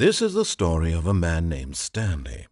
This is the story of a man named Stanley.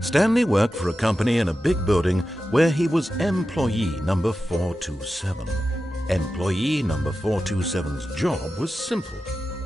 Stanley worked for a company in a big building where he was employee number 427. Employee number 427's job was simple.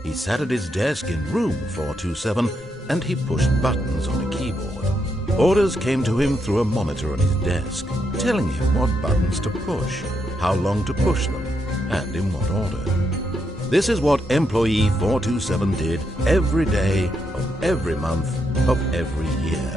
He sat at his desk in room 427 and he pushed buttons on a keyboard. Orders came to him through a monitor on his desk, telling him what buttons to push, how long to push them, and in what order. This is what employee 427 did every day of every month of every year.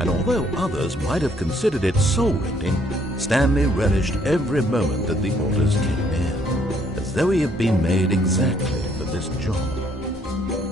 And although others might have considered it soul-rending, Stanley relished every moment that the orders came in, as though he had been made exactly for this job.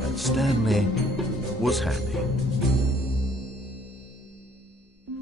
And Stanley was happy.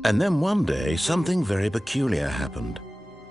And then one day, something very peculiar happened.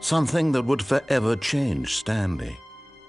Something that would forever change Stanley.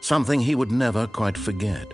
Something he would never quite forget.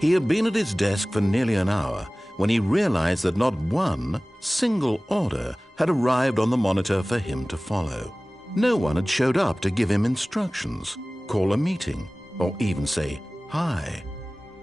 He had been at his desk for nearly an hour when he realized that not one single order had arrived on the monitor for him to follow. No one had showed up to give him instructions, call a meeting, or even say hi.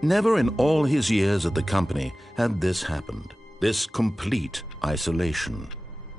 Never in all his years at the company had this happened, this complete isolation.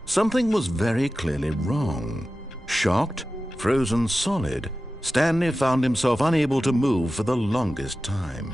Something was very clearly wrong. Shocked, frozen solid, Stanley found himself unable to move for the longest time.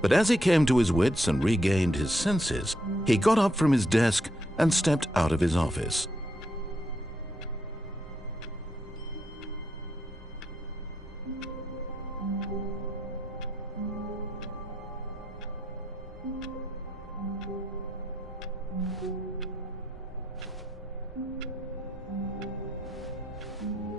But as he came to his wits and regained his senses, he got up from his desk and stepped out of his office.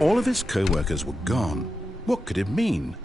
All of his co-workers were gone. What could it mean?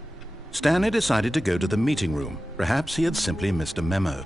Stanley decided to go to the meeting room. Perhaps he had simply missed a memo.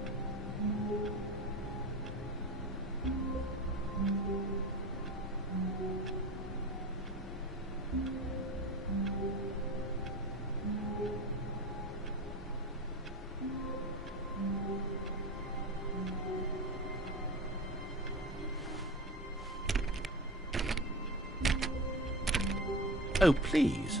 Oh, please.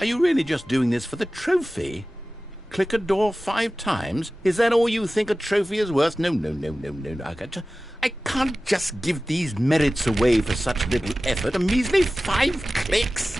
Are you really just doing this for the trophy? Click a door 5 times? Is that all you think a trophy is worth? No. I can't just give these merits away for such little effort. A measly 5 clicks.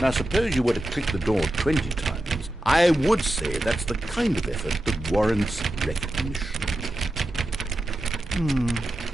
Now, suppose you were to click the door 20 times. I would say that's the kind of effort that warrants recognition.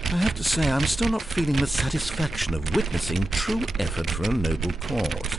I have to say, I'm still not feeling the satisfaction of witnessing true effort for a noble cause.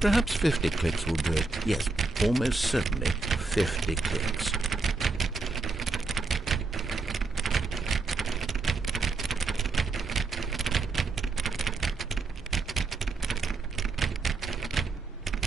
Perhaps 50 clicks will do it. Yes, almost certainly 50 clicks.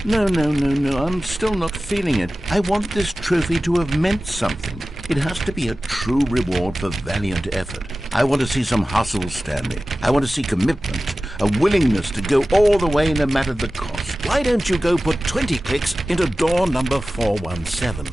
No, I'm still not feeling it. I want this trophy to have meant something. It has to be a true reward for valiant effort. I want to see some hustle, Stanley. I want to see commitment, a willingness to go all the way no matter the cost. Why don't you go put 20 clicks into door number 417?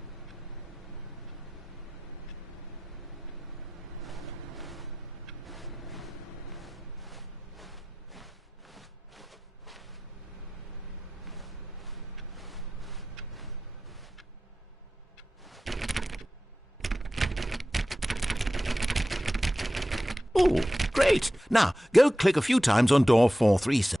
Oh, great. Now, go click a few times on door 437.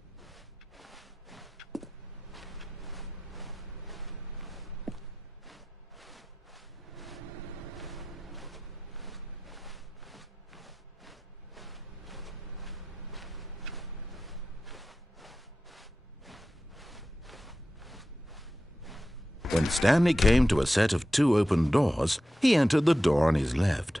When Stanley came to a set of 2 open doors, he entered the door on his left.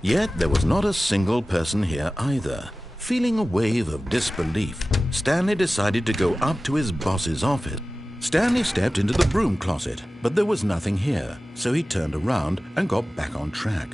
Yet there was not a single person here either. Feeling a wave of disbelief, Stanley decided to go up to his boss's office. Stanley stepped into the broom closet, but there was nothing here, so he turned around and got back on track.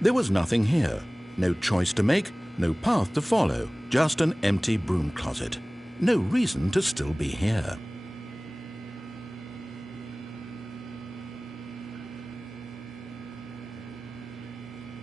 There was nothing here. No choice to make, no path to follow, just an empty broom closet. No reason to still be here.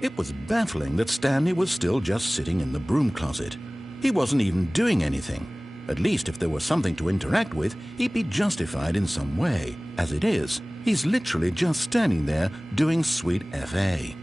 It was baffling that Stanley was still just sitting in the broom closet. He wasn't even doing anything. At least if there was something to interact with, he'd be justified in some way. As it is, he's literally just standing there doing sweet FA.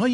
Are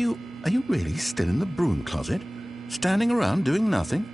you really still in the broom closet? Standing around doing nothing?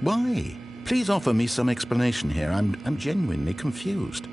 Why? Please offer me some explanation here. I'm genuinely confused.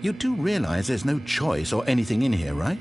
You do realize there's no choice or anything in here, right?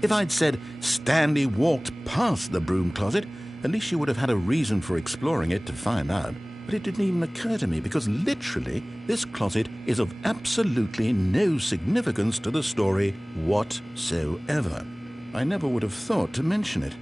If I'd said Stanley walked past the broom closet, at least you would have had a reason for exploring it to find out. But it didn't even occur to me because literally this closet is of absolutely no significance to the story whatsoever. I never would have thought to mention it.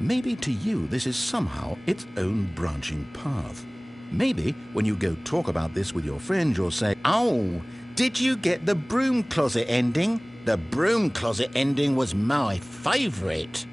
Maybe to you this is somehow its own branching path. Maybe when you go talk about this with your friends you'll say, "Oh, did you get the broom closet ending? The broom closet ending was my favorite."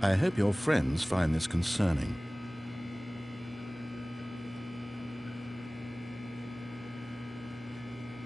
I hope your friends find this concerning.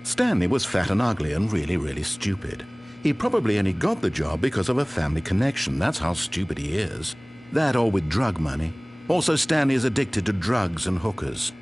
Stanley was fat and ugly and really stupid. He probably only got the job because of a family connection. That's how stupid he is. That or with drug money. Also, Stanley is addicted to drugs and hookers.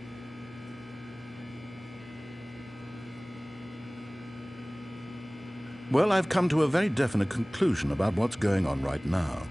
Well, I've come to a very definite conclusion about what's going on right now.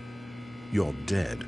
You're dead.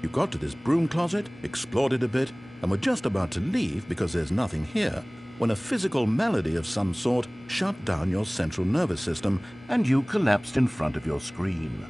You got to this broom closet, explored it a bit, and were just about to leave because there's nothing here, when a physical malady of some sort shut down your central nervous system and you collapsed in front of your screen.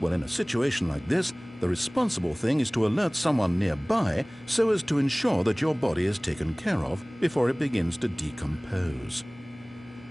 Well, in a situation like this, the responsible thing is to alert someone nearby so as to ensure that your body is taken care of before it begins to decompose.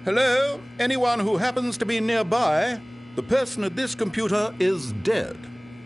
Hello? Anyone who happens to be nearby? The person at this computer is dead.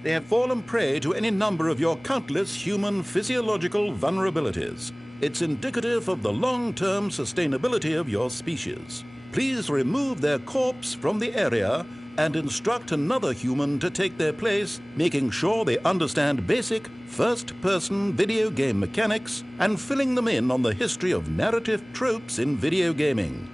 They have fallen prey to any number of your countless human physiological vulnerabilities. It's indicative of the long-term sustainability of your species. Please remove their corpse from the area and instruct another human to take their place, making sure they understand basic first-person video game mechanics and filling them in on the history of narrative tropes in video gaming,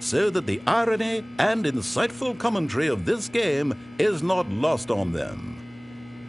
so that the irony and insightful commentary of this game is not lost on them.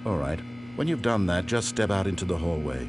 All right, when you've done that, just step out into the hallway.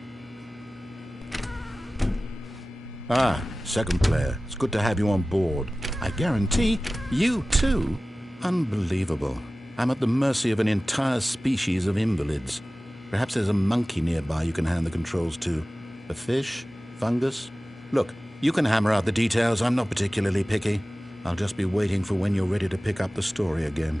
Ah, second player. It's good to have you on board. I guarantee you too. Unbelievable. I'm at the mercy of an entire species of invalids. Perhaps there's a monkey nearby you can hand the controls to. A fish? Fungus? Look, you can hammer out the details. I'm not particularly picky. I'll just be waiting for when you're ready to pick up the story again.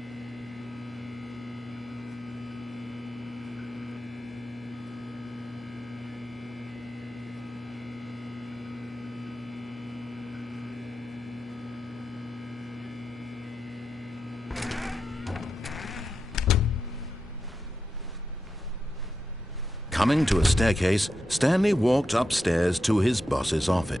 Coming to a staircase, Stanley walked upstairs to his boss's office.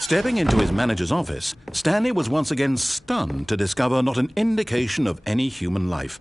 Stepping into his manager's office, Stanley was once again stunned to discover not an indication of any human life.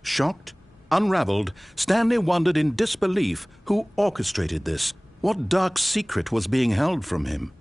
Shocked, unraveled, Stanley wondered in disbelief who orchestrated this, what dark secret was being held from him.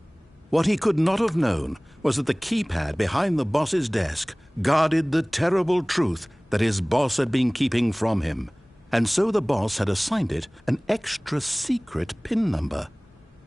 What he could not have known was that the keypad behind the boss's desk guarded the terrible truth that his boss had been keeping from him, and so the boss had assigned it an extra secret PIN number,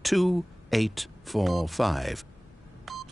2845.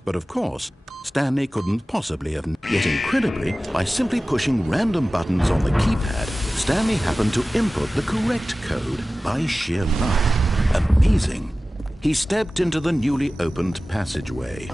But of course, Stanley couldn't possibly have. Yet incredibly, by simply pushing random buttons on the keypad, Stanley happened to input the correct code by sheer luck. Amazing. He stepped into the newly opened passageway.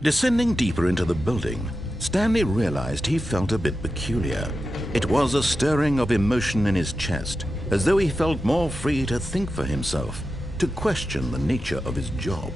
Descending deeper into the building, Stanley realized he felt a bit peculiar. It was a stirring of emotion in his chest, as though he felt more free to think for himself, to question the nature of his job.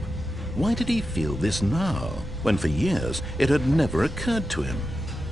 Why did he feel this now, when for years it had never occurred to him?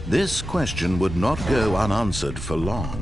This question would not go unanswered for long.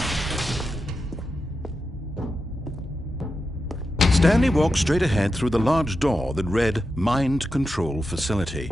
Stanley walked straight ahead through the large door that read Mind Control Facility.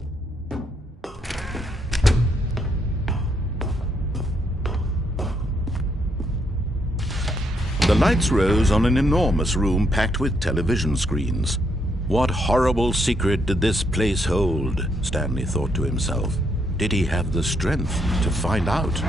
The lights rose on an enormous room packed with television screens. What horrible secret did this place hold? Stanley thought to himself. Did he have the strength to find out?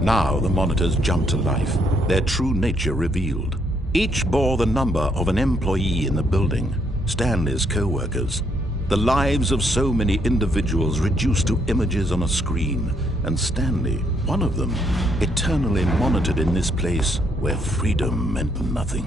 Now the monitors jumped to life, their true nature revealed. Each bore the number of an employee in the building, Stanley's co-workers. The lives of so many individuals reduced to images on a screen, and Stanley, one of them, eternally monitored in this place where freedom meant nothing.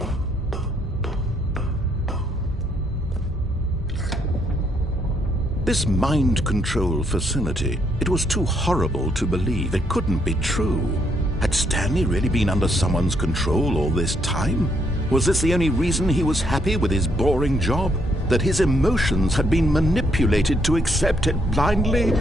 This mind control facility, it was too horrible to believe. It couldn't be true. Had Stanley really been under someone's control all this time? Was this the only reason he was happy with his boring job? That his emotions had been manipulated to accept it blindly?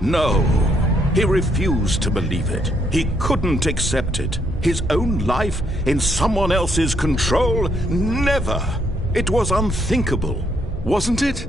No, he refused to believe it. He couldn't accept it. His own life in someone else's control? Never! It was unthinkable, wasn't it?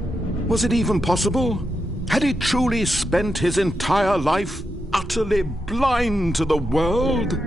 Was it even possible? Had he truly spent his entire life utterly blind to the world?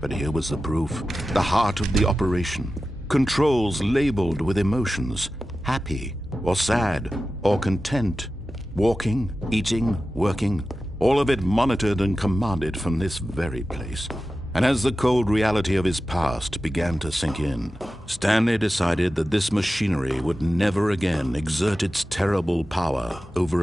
But here was the proof, the heart of the operation. Controls labeled with emotions, happy or sad or content, walking, eating, working, all of it monitored and commanded from this very place. And as the cold reality of his past began to sink in, Stanley decided that this machinery would never again exert its terrible power over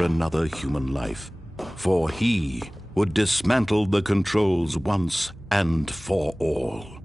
another human life. For he would dismantle the controls once and for all.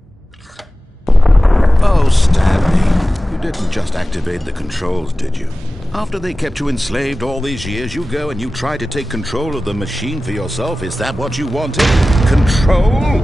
Oh, Stanley, you didn't just activate the controls, did you? After they kept you enslaved all these years, you go and you try to take control of the machine for yourself. Is that what you wanted? Control?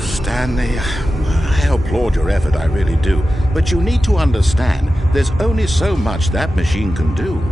Stanley, I applaud your effort, I really do. But you need to understand, there's only so much that machine can do.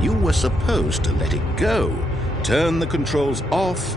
You were supposed to let it go, turn the controls off,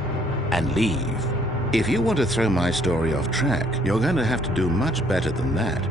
and leave. If you want to throw my story off track, you're going to have to do much better than that.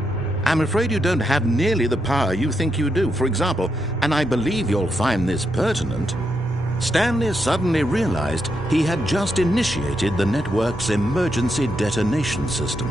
I'm afraid you don't have nearly the power you think you do. For example, and I believe you'll find this pertinent, Stanley suddenly realized he had just initiated the network's emergency detonation system.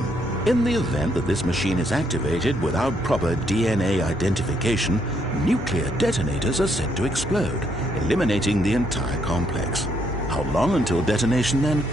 In the event that this machine is activated without proper DNA identification, nuclear detonators are set to explode, eliminating the entire complex. How long until detonation then?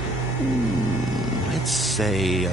Let's say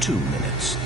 2 minutes.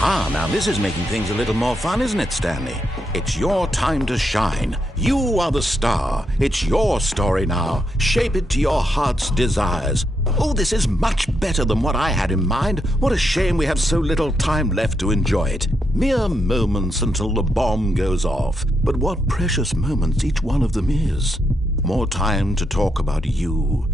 Now this is making things a little more fun, isn't it, Stanley? It's your time to shine. You are the star. It's your story now. Shape it to your heart's desires. Oh, this is much better than what I had in mind. What a shame we have so little time left to enjoy it. Mere moments until the bomb goes off. But what precious moments each one of them is. More time to talk about you,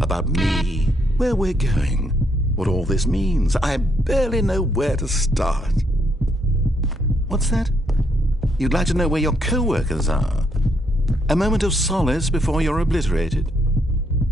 about me, where we're going, what all this means. I barely know where to start. What's that? You'd like to know where your co-workers are? A moment of solace before you're obliterated?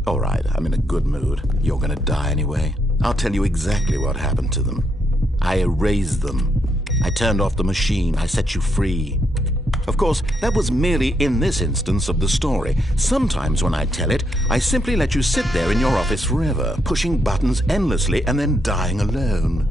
All right, I'm in a good mood. You're gonna die anyway. I'll tell you exactly what happened to them. I erased them. I turned off the machine. I set you free. Of course, that was merely in this instance of the story. Sometimes when I tell it, I simply let you sit there in your office forever, pushing buttons endlessly and then dying alone.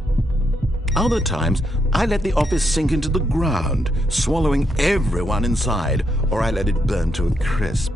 Other times, I let the office sink into the ground, swallowing everyone inside, or I let it burn to a crisp.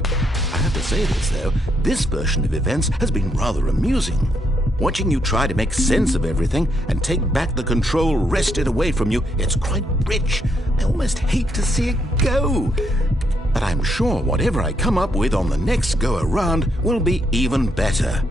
I have to say this, though, this version of events has been rather amusing. Watching you try to make sense of everything and take back the control wrested away from you, it's quite rich. I almost hate to see it go. But I'm sure whatever I come up with on the next go-around will be even better.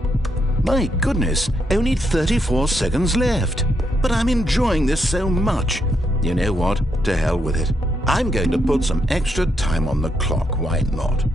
My goodness, only 34 seconds left. But I'm enjoying this so much. You know what? To hell with it. I'm going to put some extra time on the clock. Why not?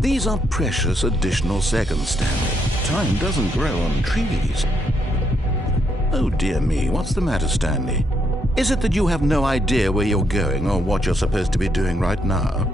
These are precious additional seconds, Stanley. Time doesn't grow on trees. Oh dear me, what's the matter, Stanley? Is it that you have no idea where you're going or what you're supposed to be doing right now?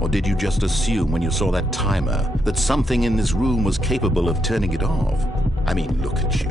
Or did you just assume when you saw that timer that something in this room was capable of turning it off? I mean, look at you.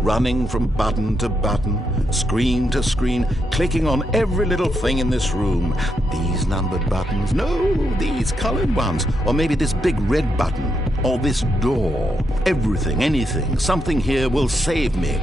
Running from button to button, screen to screen, clicking on every little thing in this room. These numbered buttons, no, these colored ones, or maybe this big red button, or this door. Everything, anything, something here will save me.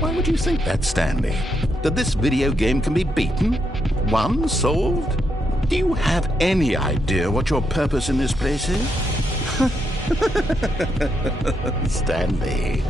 Why would you think that, Stanley? That this video game can be beaten? Won? Solved? Do you have any idea what your purpose in this place is? Stanley,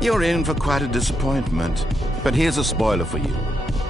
you're in for quite a disappointment. But here's a spoiler for you.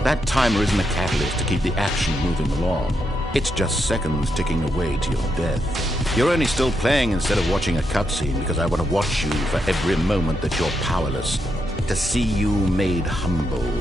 That timer isn't a catalyst to keep the action moving along. It's just seconds ticking away to your death. You're only still playing instead of watching a cutscene because I want to watch you for every moment that you're powerless. To see you made humble.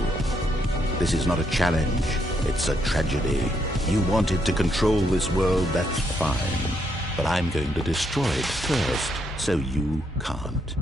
This is not a challenge. It's a tragedy. You wanted to control this world, that's fine. But I'm going to destroy it first, so you can't.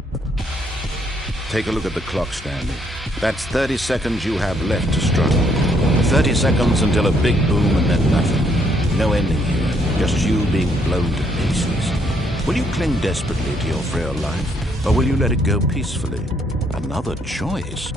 Take a look at the clock, Stanley. That's 30 seconds you have left to struggle. 30 seconds until a big boom and then nothing. No ending here. Just you being blown to pieces. Will you cling desperately to your frail life, or will you let it go peacefully? Another choice.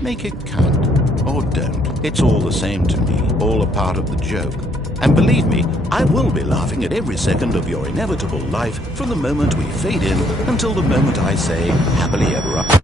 Make it count, or don't. It's all the same to me, all a part of the joke. And believe me, I will be laughing at every second of your inevitable life from the moment we fade in until the moment I say, happily ever after.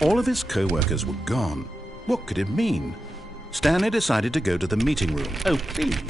All of his co-workers were gone. What could it mean? Stanley decided to go to the meeting room. Oh, please.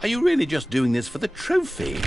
Are you really just doing this for the trophy?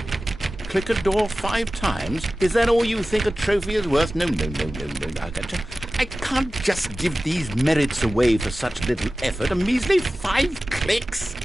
Click a door 5 times? Is that all you think a trophy is worth? No. I can't just give these merits away for such little effort. A measly 5 clicks?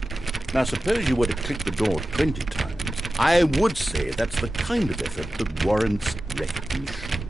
Now, suppose you were to click the door 20 times. I would say that's the kind of effort that warrants recognition.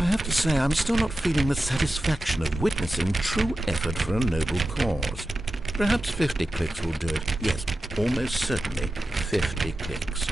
I have to say, I'm still not feeling the satisfaction of witnessing true effort for a noble cause. Perhaps 50 clicks will do it. Yes, almost certainly 50 clicks.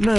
No,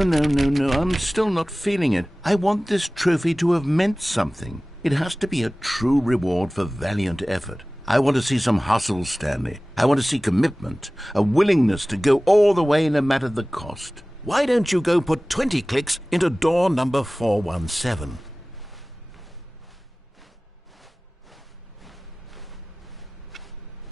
I'm still not feeling it. I want this trophy to have meant something. It has to be a true reward for valiant effort. I want to see some hustle, Stanley. I want to see commitment, a willingness to go all the way no matter the cost. Why don't you go put 20 clicks into door number 417?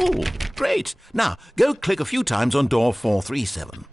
Oh, great. Now, go click a few times on door 437.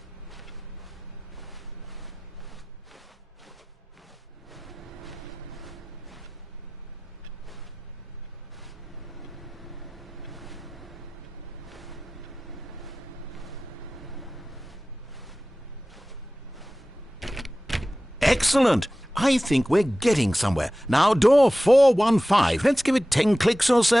Excellent. I think we're getting somewhere. Now, door 415. Let's give it 10 clicks or so.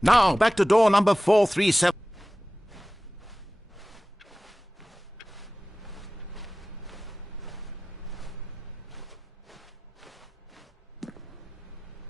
Now, back to door number 437.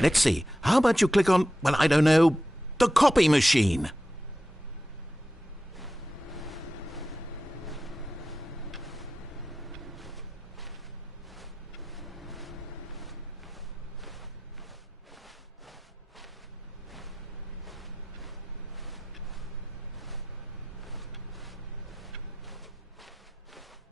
Let's see. How about you click on, well, I don't know, the copy machine?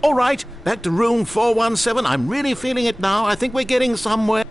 All right, back to room 417. I'm really feeling it now. I think we're getting somewhere.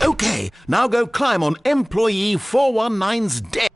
Okay, now go climb on employee 419's desk.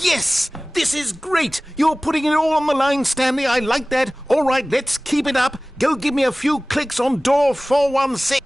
Yes! This is great! You're putting it all on the line, Stanley. I like that. All right, let's keep it up. Go give me a few clicks on door 416.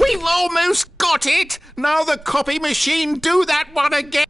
We've almost got it! Now the copy machine, do that one again!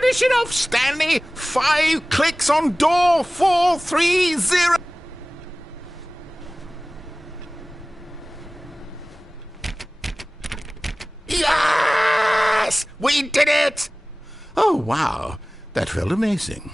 Finish it off, Stanley! 5 clicks on door 430. Yes! We did it! Oh, wow. That felt amazing.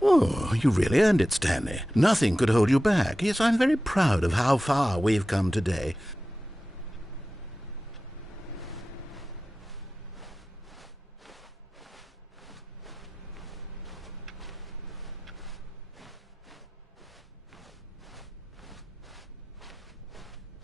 Oh, you really earned it, Stanley. Nothing could hold you back. Yes, I'm very proud of how far we've come today.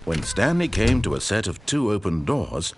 When Stanley came to a set of 2 open doors,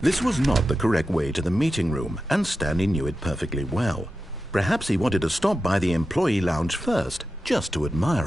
this was not the correct way to the meeting room, and Stanley knew it perfectly well. Perhaps he wanted to stop by the employee lounge first, just to admire.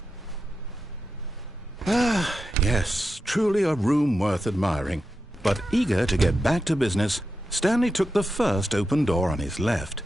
Ah, yes, truly a room worth admiring. But eager to get back to business, Stanley took the first open door on his left.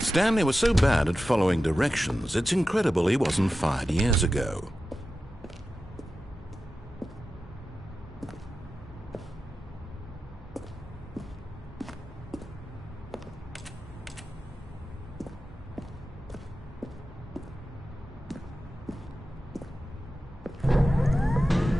Stanley was so bad at following directions, it's incredible he wasn't fired years ago.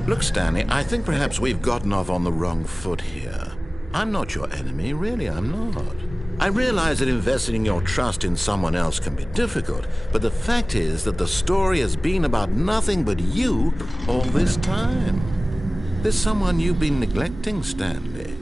Look, Stanley, I think perhaps we've gotten off on the wrong foot here. I'm not your enemy, really, I'm not. I realize that investing your trust in someone else can be difficult, but the fact is that the story has been about nothing but you all this time. There's someone you've been neglecting, Stanley.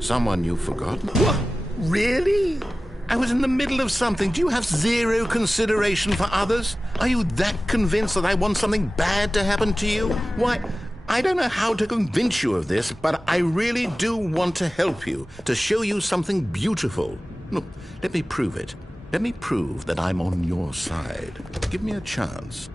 Someone you've forgotten. What? Really? I was in the middle of something. Do you have 0 consideration for others? Are you that convinced that I want something bad to happen to you? Why, I don't know how to convince you of this, but I really do want to help you, to show you something beautiful. Look, let me prove it. Let me prove that I'm on your side. Give me a chance.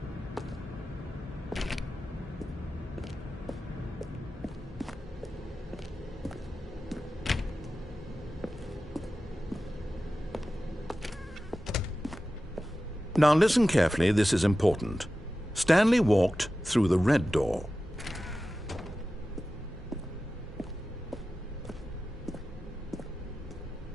Now listen carefully, this is important. Stanley walked through the red door.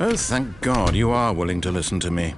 Oh, thank God you are willing to listen to me.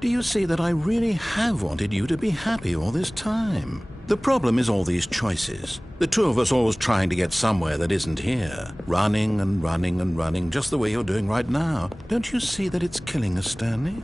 Do you see that I really have wanted you to be happy all this time? The problem is all these choices. The 2 of us always trying to get somewhere that isn't here. Running and running and running, just the way you're doing right now. Don't you see that it's killing us, Stanley?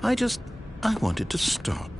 I wanted to stop.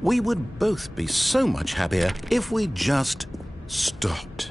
We would both be so much happier if we just stopped.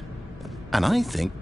And I think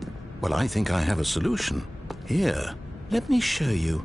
I have a solution. Here, let me show you.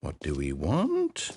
What do we want?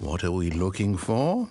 What are we looking for?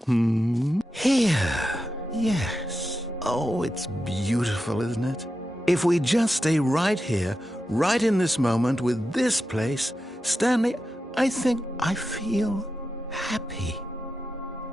Here. Yes. Oh, it's beautiful, isn't it? If we just stay right here, right in this moment with this place, Stanley, I think I feel happy.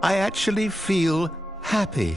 I actually feel happy.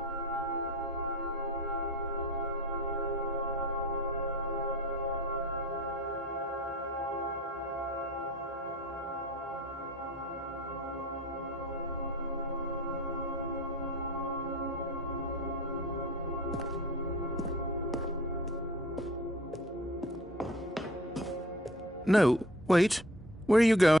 No, wait. Where are you going?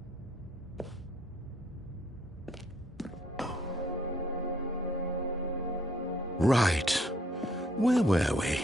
Right. Where were we?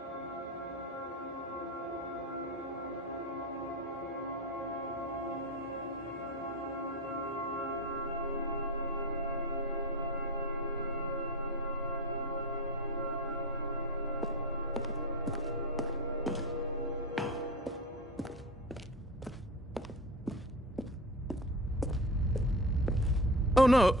Oh no!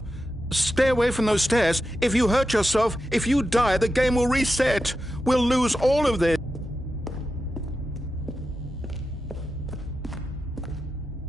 Stay away from those stairs. If you hurt yourself, if you die, the game will reset. We'll lose all of this.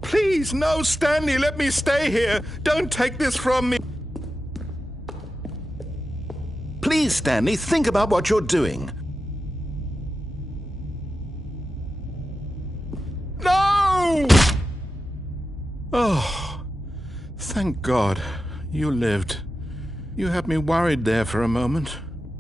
Please, no, Stanley, let me stay here. Don't take this from me. Please, Stanley, think about what you're doing. No! Oh, thank God. You lived. You had me worried there for a moment.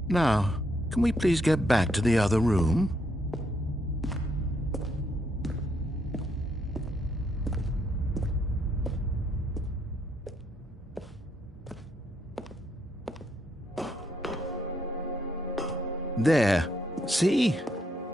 Now, can we please get back to the other room? There. See?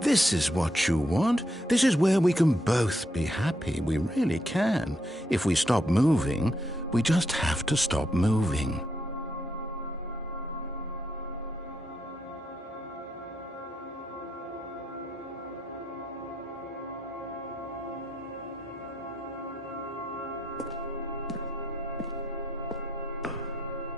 This is what you want. This is where we can both be happy. We really can. If we stop moving, we just have to stop moving.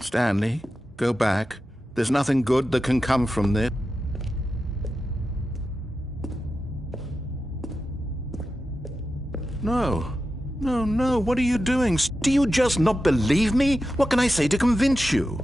Stanley, go back. There's nothing good that can come from this. No. No, no, what are you doing? Do you just not believe me? What can I say to convince you?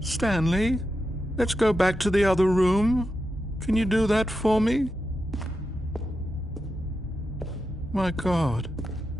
Stanley, let's go back to the other room. Can you do that for me? My God,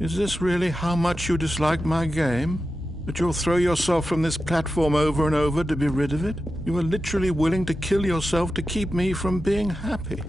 is this really how much you dislike my game? That you'll throw yourself from this platform over and over to be rid of it? You are literally willing to kill yourself to keep me from being happy.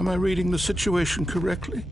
Am I reading the situation correctly?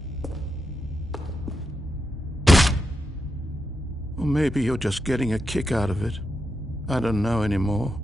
Or maybe you're just getting a kick out of it. I don't know anymore.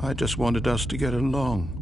I just wanted us to get along.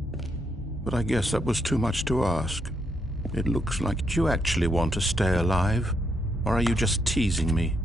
But I guess that was too much to ask. It looks like you actually want to stay alive. Or are you just teasing me?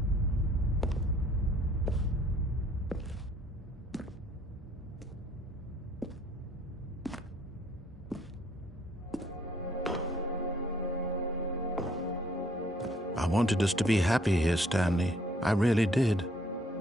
I wanted us to be happy here, Stanley. I really did.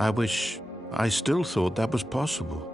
I still thought that was possible.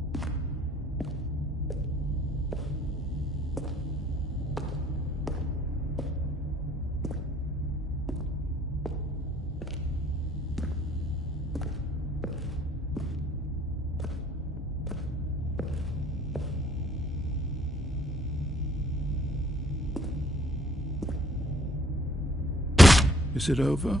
Is it over?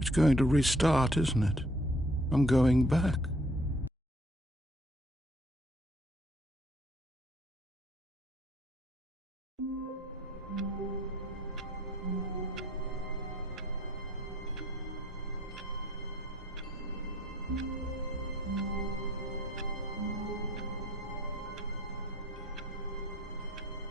It's going to restart, isn't it? I'm going back.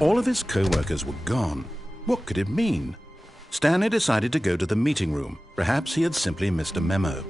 All of his co-workers were gone. What could it mean? Stanley decided to go to the meeting room. Perhaps he had simply missed a memo.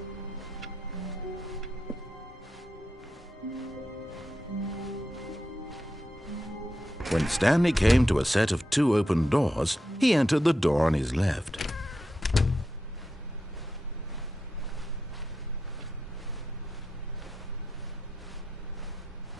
When Stanley came to a set of 2 open doors, he entered the door on his left.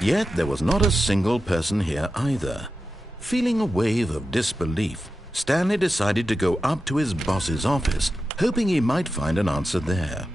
Yet there was not a single person here either. Feeling a wave of disbelief, Stanley decided to go up to his boss's office, hoping he might find an answer there.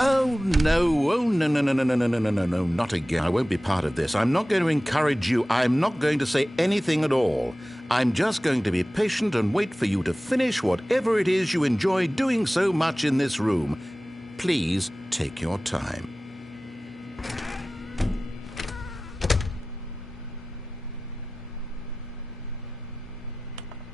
Oh, no. Oh, no, no, no, no, no, no, no, no, no, no, not again. I won't be part of this. I'm not going to encourage you. I'm not going to say anything at all. I'm just going to be patient and wait for you to finish whatever it is you enjoy doing so much in this room. Please take your time.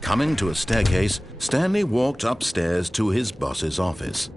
Coming to a staircase, Stanley walked upstairs to his boss's office.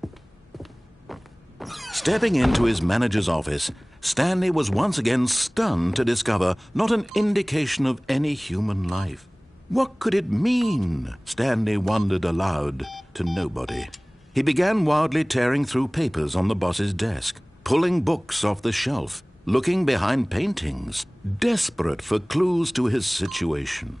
Stepping into his manager's office, Stanley was once again stunned to discover not an indication of any human life. What could it mean? Stanley wondered aloud to nobody. He began wildly tearing through papers on the boss's desk, pulling books off the shelf, looking behind paintings, desperate for clues to his situation.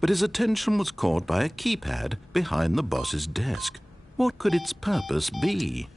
But his attention was caught by a keypad behind the boss's desk. What could its purpose be?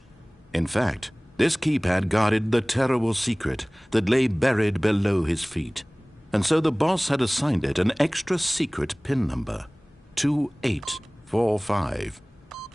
In fact, this keypad guarded the terrible secret that lay buried below his feet. And so the boss had assigned it an extra secret PIN number, 2845.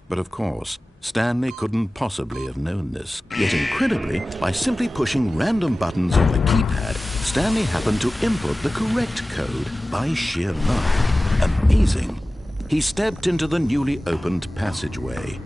But of course, Stanley couldn't possibly have known this. Yet incredibly, by simply pushing random buttons on the keypad, Stanley happened to input the correct code by sheer luck. Amazing. He stepped into the newly opened passageway.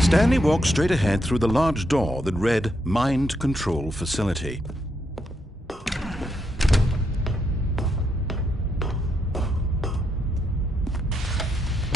Stanley walked straight ahead through the large door that read Mind Control Facility.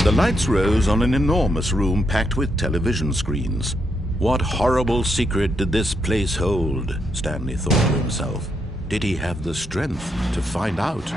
The lights rose on an enormous room packed with television screens. What horrible secret did this place hold? Stanley thought to himself. Did he have the strength to find out?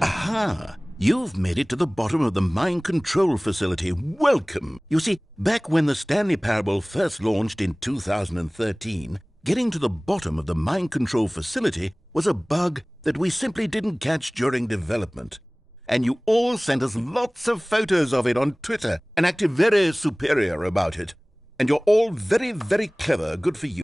Aha! You've made it to the bottom of the mind control facility. Welcome! You see, back when the Stanley Parable first launched in 2013, getting to the bottom of the mind control facility was a bug that we simply didn't catch during development. And you all sent us lots of photos of it on Twitter and acted very superior about it. And you're all very, very clever. Good for you.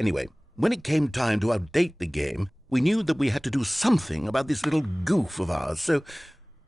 Anyway, when it came time to update the game, we knew that we had to do something about this little goof of ours, so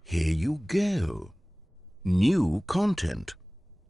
here you go. New content.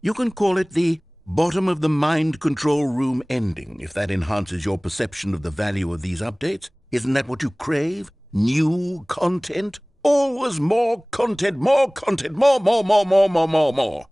You can call it the bottom of the mind control room ending, if that enhances your perception of the value of these updates. Isn't that what you crave? New content? Always more content, more content, more.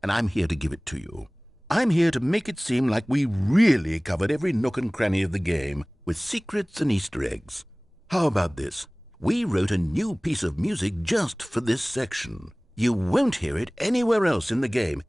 And I'm here to give it to you. I'm here to make it seem like we really covered every nook and cranny of the game with secrets and Easter eggs. How about this? We wrote a new piece of music just for this section. You won't hear it anywhere else in the game.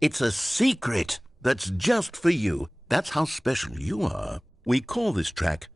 It's a secret that's just for you. That's how special you are. We call this track,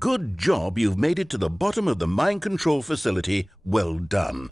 Good Job You've Made It to the Bottom of the Mind Control Facility. Well done.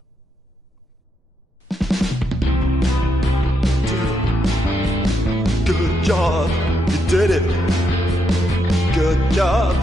Good job, you did it. Good job.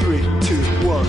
3, 2, 1.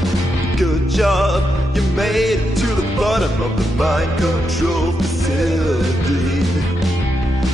Good job, you made it to the bottom of the mind control facility.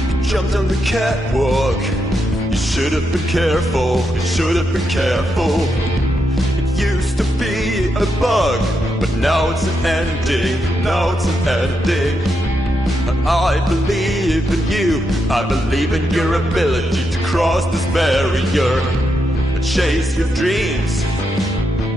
You jumped on the catwalk. You should have been careful. You should have been careful. It used to be a bug, but now it's an ending. Now it's an ending. I believe in you. I believe in your ability to cross this barrier and chase your dreams.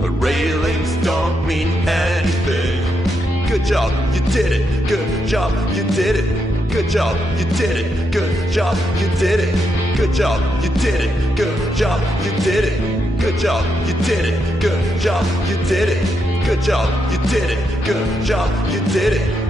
But railings don't mean anything. Good job, you did it. Good job, you did it. Good job, you did it. Good job, you did it. Good job, you did it. Good job, you did it. Good job, you did it. Good job, you did it. Good job, you did it. Good job, you did it.